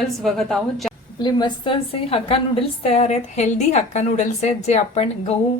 Noodles बघत आहोत. आपले मस्त असे हक्का नूडल्स तयार आहेत. हेल्दी हक्का नूडल्स आहेत जे आपण गहू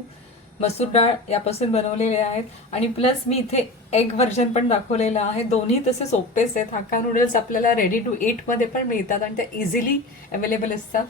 मसूर डाळ यापासून बनवलेले आहेत. आणि प्लस मी इथे एग व्हर्जन पण दाखवलेलं आहे. दोन्ही तसे सोपेच आहेत. हक्का नूडल्स आपल्याला रेडी टू ईट मध्ये पण मिळतात आणि त्या इझिली अवेलेबल असतात.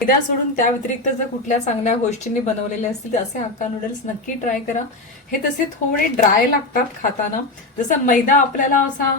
मैदा सोडून त्या व्यतिरिक्त जर कुठल्या चांगल्या गोष्टींनी बनवलेले असतील तर असे हक्का नूडल्स नक्की ट्राय करा. हे तसे थोडे ड्राय लागतात खाताना. जसं मैदा आपल्याला असा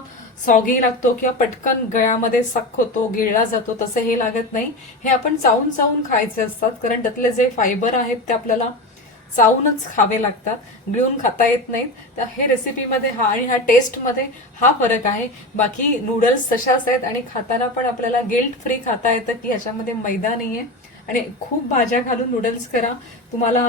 सॉगी लागतो किंवा पटकन गळ्यामध्ये सक होतो, गिळला जातो, तसं हे लागत नाही. हे आपण चावून चावून खायचे असतात कारण त्यातले जे फायबर आहेत ते आपल्याला चावूनच खावे लागतात, गिळून खाता येत नाहीत. तर हे रेसिपीमध्ये हा आणि ह्या टेस्टमध्ये हा फरक आहे. बाकी नूडल्स तशाच आहेत आणि खाताना पण आपल्याला गिल्ट फ्री खाता येतं की ह्याच्यामध्ये मैदा नाही आहे. आणि खूप भाज्या घालून नूडल्स करा, तुम्हाला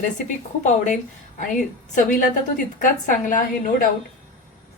रेसिपी खूप आवडेल आणि चवीला तर तो तितकाच चांगला आहे, नो डाऊट.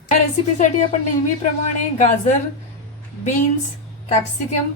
या रेसिपीसाठी आपण नेहमीप्रमाणे गाजर, beans, capsicum,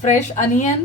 fresh onion,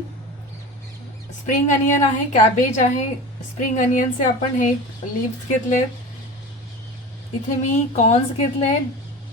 spring onion आहे, कॅबेज आहे. स्प्रिंग अनियनचे आपण हे लीव्स घेतलेत. इथे मी कॉर्न्स घेतले,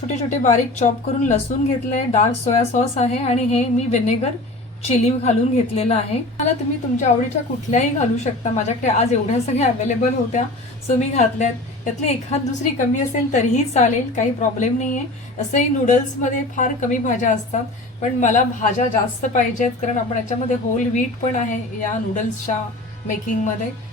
छोटे छोटे बारीक चॉप करून लसूण घेतले, डार्क सोया सॉस आहे आणि हे मी व्हिनेगर चिली घालून घेतलेलं आहे. मला तुम्ही तुमच्या आवडीच्या कुठल्याही घालू शकता. माझ्याकडे आज एवढ्या सगळ्या अवेलेबल होत्या सो मी घातल्यात. यातली एखाद दुसरी कमी असेल तरीही चालेल, काही प्रॉब्लेम नाही आहे. असंही नूडल्समध्ये फार कमी भाज्या असतात पण मला भाज्या जास्त पाहिजेत कारण आपण याच्यामध्ये होल व्हीट पण आहे या नूडल्सच्या मेकिंगमध्ये.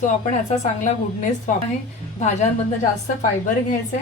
सो आपण ह्याचा चांगला गुडनेस आहे. भाज्यांमधनं जास्त फायबर घ्यायचे.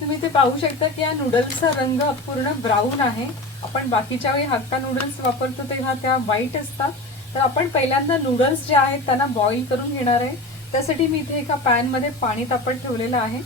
तुम्ही ते पाहू शकता की या नूडल्सचा रंग पूर्ण ब्राऊन आहे. आपण बाकीच्या वेळी हक्का नूडल्स वापरतो तेव्हा त्या व्हाईट असतात. तर आपण पहिल्यांदा नूडल्स जे आहेत त्यांना बॉईल करून घेणार आहे. त्यासाठी मी इथे एका पॅनमध्ये पाणी तापत ठेवलेलं आहे.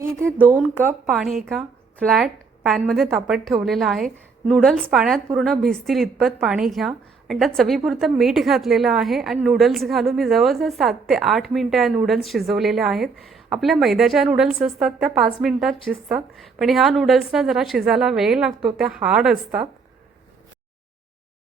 मी इथे 2 कप पाणी एका फ्लॅट पॅनमध्ये तापत ठेवलेलं आहे. नूडल्स पाण्यात पूर्ण भिजतील इतपत पाणी घ्या आणि त्यात चवीपुरतं मीठ घातलेलं आहे आणि नूडल्स घालून मी जवळजवळ 7 ते 8 मिनिटं या नूडल्स शिजवलेले आहेत. आपल्या मैद्याच्या नूडल्स असतात त्या 5 मिनिटात शिजतात पण ह्या नूडल्सना जरा शिजायला वेळ लागतो, त्या हार्ड असतात.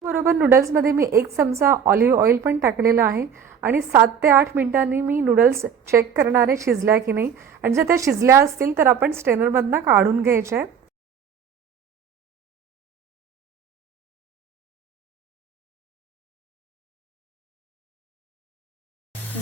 बरोबर नूडल्समध्ये मी 1 चमचा ऑलिव्ह ऑइल पण टाकलेलं आहे आणि 7 ते 8 मिनिटांनी मी नूडल्स चेक करणार आहे शिजल्या की नाही. आणि जर त्या शिजल्या असतील तर आपण स्ट्रेनरमधनं काढून घ्यायच्या आहेत.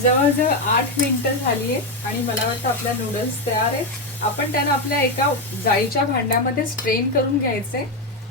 जवळजवळ 8 मिनिटं झाली आहेत आणि मला वाटतं आपल्या नूडल्स तयार आहेत. आपण त्यांना आपल्या एका जाळीच्या भांड्यामध्ये स्ट्रेन करून घ्यायचे.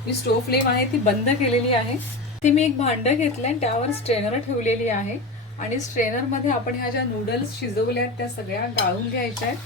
मी स्टोव फ्लेम आहे ती बंद केलेली आहे. ती मी एक भांडं घेतलंय आणि त्यावर स्ट्रेनर ठेवलेली आहे आणि स्ट्रेनरमध्ये आपण ह्या ज्या नूडल्स शिजवल्या आहेत त्या सगळ्या गाळून घ्यायच्या आहेत.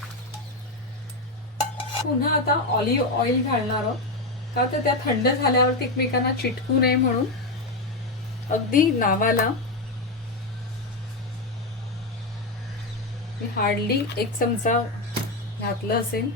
पुन्हा आता ऑलिव्ह ऑइल घालणार आहोत का तर त्या थंड झाल्यावरती एकमेकांना चिटकू नये म्हणून. अगदी नावाला मी हार्डली 1 चमचा घातलं असेल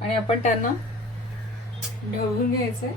आणि आपण त्यांना ढवळून घ्यायचंय.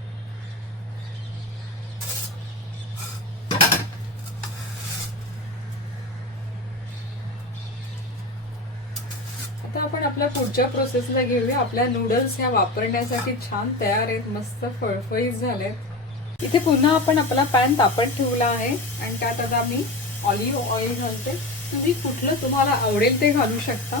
आता आपण आपल्या पुढच्या प्रोसेसला घेऊया. आपल्या नूडल्स ह्या वापरण्यासाठी छान तयार आहेत, मस्त फळफळीत झालेत. इथे पुन्हा आपण आपला पॅन तापत ठेवला आहे आणि त्यात आता मी ऑलिव्ह ऑइल घालते. तुम्ही कुठलं तुम्हाला आवडेल ते घालू शकता.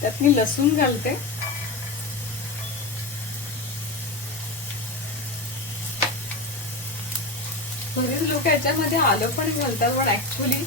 त्यात मी लसूण घालते. बरेच लोक याच्यामध्ये आलं पण घालतात पण ऍक्च्युली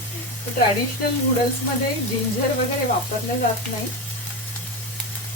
ट्रॅडिशनल नूडल्स मध्ये जिंजर वगैरे वापरले जात नाही.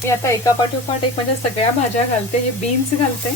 मी आता एका पाठोपाठ एक माझ्या सगळ्या भाज्या घालते. हे बीन्स घालते,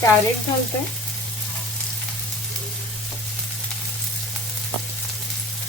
कॅरेट घालते,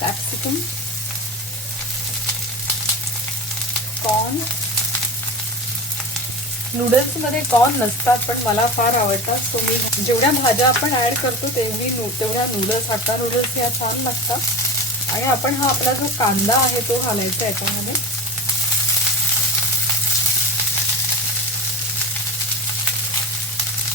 कॅप्सिकम, कॉर्न. नूडल्समध्ये कॉर्न नसतात पण मला फार आवडतात सो मी जेवढ्या भाज्या आपण ऍड करतो तेवढ्या नूडल्स हक्का नूडल्स ह्या छान लागतात. आणि आपण हा आपला जो कांदा आहे तो घालायचा याच्यामध्ये.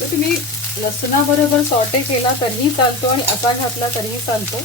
तो तुम्ही लसणाबरोबर सॉटे केला तरीही चालतो आणि असा घातला तरीही चालतो.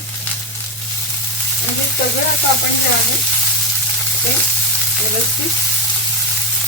म्हणजे सगळं आता आपण जे आहे ते व्यवस्थित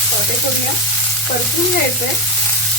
सॉटे करूया. परतून घ्यायचंय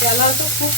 त्याला. असं खूप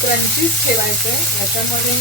क्रंचीच ठेवायचंय. याच्यामध्ये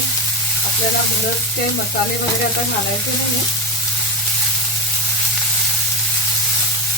आपल्याला बरेचसे मसाले वगैरे आता घालायचे नाही.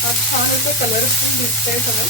छान असं कलरफुल दिसतंय सगळं.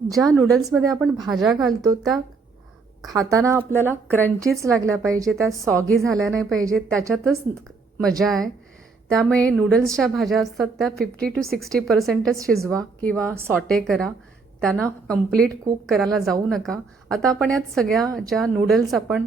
ज्या नूडल्समध्ये आपण भाज्या घालतो त्या खाताना आपल्याला क्रंचीच लागल्या पाहिजे, त्या सॉगी झाल्या नाही पाहिजे, त्याच्यातच मजा आहे. त्यामुळे नूडल्सच्या भाज्या असतात त्या 50-60%च शिजवा किंवा सॉटे करा. त्यांना कंप्लीट कुक करायला जाऊ नका. आता आपण यात सगळ्या ज्या नूडल्स आपण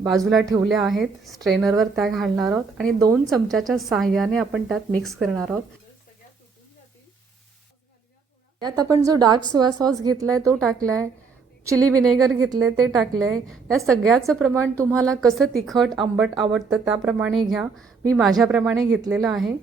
बाजूला ठेवल्या आहेत स्ट्रेनरवर त्या घालणार आहोत आणि 2 चमच्याच्या साहाय्याने आपण त्यात मिक्स करणार आहोत. यात आपण जो डार्क सोया सॉस घेतलाय तो टाकलाय, चिली विनेगर घेतले ते टाकले. या सगळ्याचं प्रमाण तुम्हाला कसं तिखट आंबट आवडतं त्याप्रमाणे घ्या. मी माझ्याप्रमाणे घेतलेलं आहे.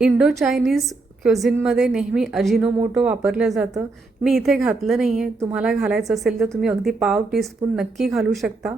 इंडो चायनीज क्युझिनमध्ये नेहमी अजिनोमोटो वापरलं जातं. मी इथे घातलं नाही आहे. तुम्हाला घालायचं असेल तर तुम्ही अगदी पाव टीस्पून नक्की घालू शकता.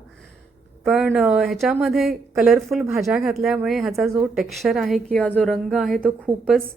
पण ह्याच्यामध्ये कलरफुल भाज्या घातल्यामुळे ह्याचा जो टेक्स्चर आहे किंवा जो रंग आहे तो खूपच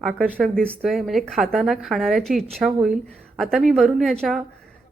आकर्षक दिसतोय. म्हणजे खाताना खाणाऱ्याची इच्छा होईल. आता मी वरून ह्याच्या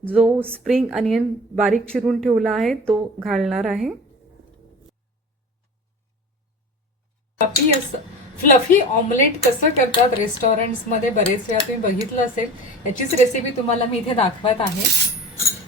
जो स्प्रिंग अनियन बारीक चिरून ठेवला आहे तो घालणार आहे. फ्लफी ऑमलेट कसं करतात रेस्टॉरंट्समध्ये बरेच वेळा तुम्ही बघितलं असेल. याचीच रेसिपी तुम्हाला मी इथे दाखवत आहे.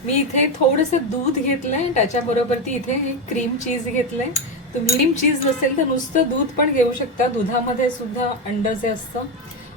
मी इथे थोडंसं दूध घेतलंय, त्याच्याबरोबर ती इथे क्रीम चीज घेतलंय. तुम्ही क्रीम चीज नसेल तर नुसतं दूध पण घेऊ शकता. दुधामध्ये सुद्धा अंड जे असतं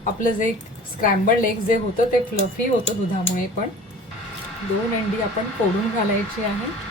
आपलं जे स्क्रॅम्बल्ड एग जे होतं ते फ्लफी होतं दुधामुळे. पण 2 अंडी आपण फोडून घालायची आहे.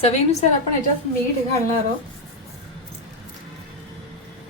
चवीनुसार आपण याच्यात मीठ घालणार आहोत.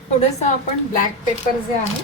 थोडंसं आपण ब्लॅक पेपर जे आहे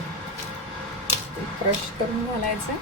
ते क्रश करून घालायचं.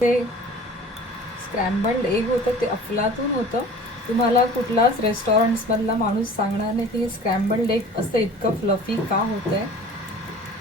ते स्क्रॅम्बल्ड एग होतं ते अफलातून होतं. तुम्हाला कुठलाच रेस्टॉरंट्समधला माणूस सांगणार नाही की हे स्क्रॅम्बल्ड एग असं इतकं फ्लफी का होतंय.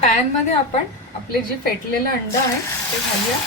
पॅनमध्ये आपण आपले जे फेटलेलं अंड आहे ते घालूया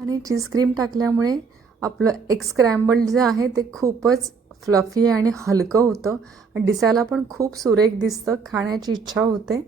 आणि चीज क्रीम टाकल्यामुळे आपलं एग स्क्रॅम्बल्ड जे आहे ते खूपच फ्लफी आणि हलकं होतं आणि दिसायला पण खूप सुरेख दिसतं. खाण्याची इच्छा होते.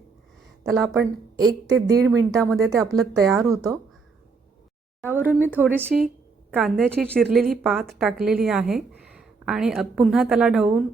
त्याला आपण 1 ते 1.5 मिनटामध्ये ते आपलं तयार होतं. त्यावरून मी थोडीशी कांद्याची चिरलेली पात टाकलेली आहे आणि पुन्हा त्याला ढवळून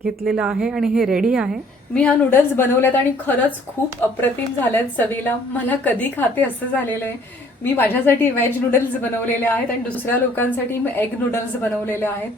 घेतलेलं आहे आणि हे रेडी आहे. मी हा नूडल्स बनवल्यात आणि खरंच खूप अप्रतिम झाल्यात चवीला. मला कधी खाते असं झालेलं आहे. मी माझ्यासाठी व्हेज नूडल्स बनवलेले आहेत आणि दुसऱ्या लोकांसाठी मी एग नूडल्स बनवलेले आहेत.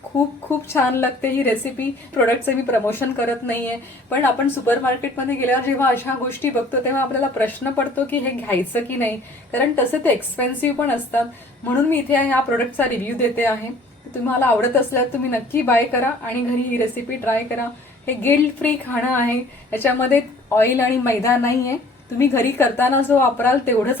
खूप खूप छान लागते ही रेसिपी. प्रोडक्टचं मी प्रमोशन करत नाहीये, पण आपण सुपर मार्केटमध्ये गेल्यावर जेव्हा अशा गोष्टी बघतो तेव्हा आपल्याला प्रश्न पडतो की हे घ्यायचं की नाही, कारण तसं ते एक्सपेन्सिव्ह पण असतात. म्हणून मी इथे ह्या प्रोडक्टचा रिव्ह्यू देते आहे. तुम्हाला आवडत असल्यास तुम्ही नक्की बाय करा आणि घरी ही रेसिपी ट्राय करा. हे गिल्ट फ्री खाणं आहे. याच्यामध्ये ऑइल आणि मैदा नाही आहे. तुम्ही घरी करताना जो वापराल तेवढंच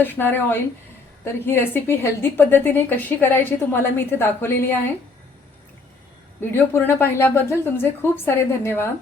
असणार आहे ऑइल. तर ही रेसिपी हेल्दी पद्धतीने कशी करायची तुम्हाला मी इथे दाखवलेली आहे. व्हिडिओ पूर्ण पाहिल्याबद्दल तुमचे खूप सारे धन्यवाद.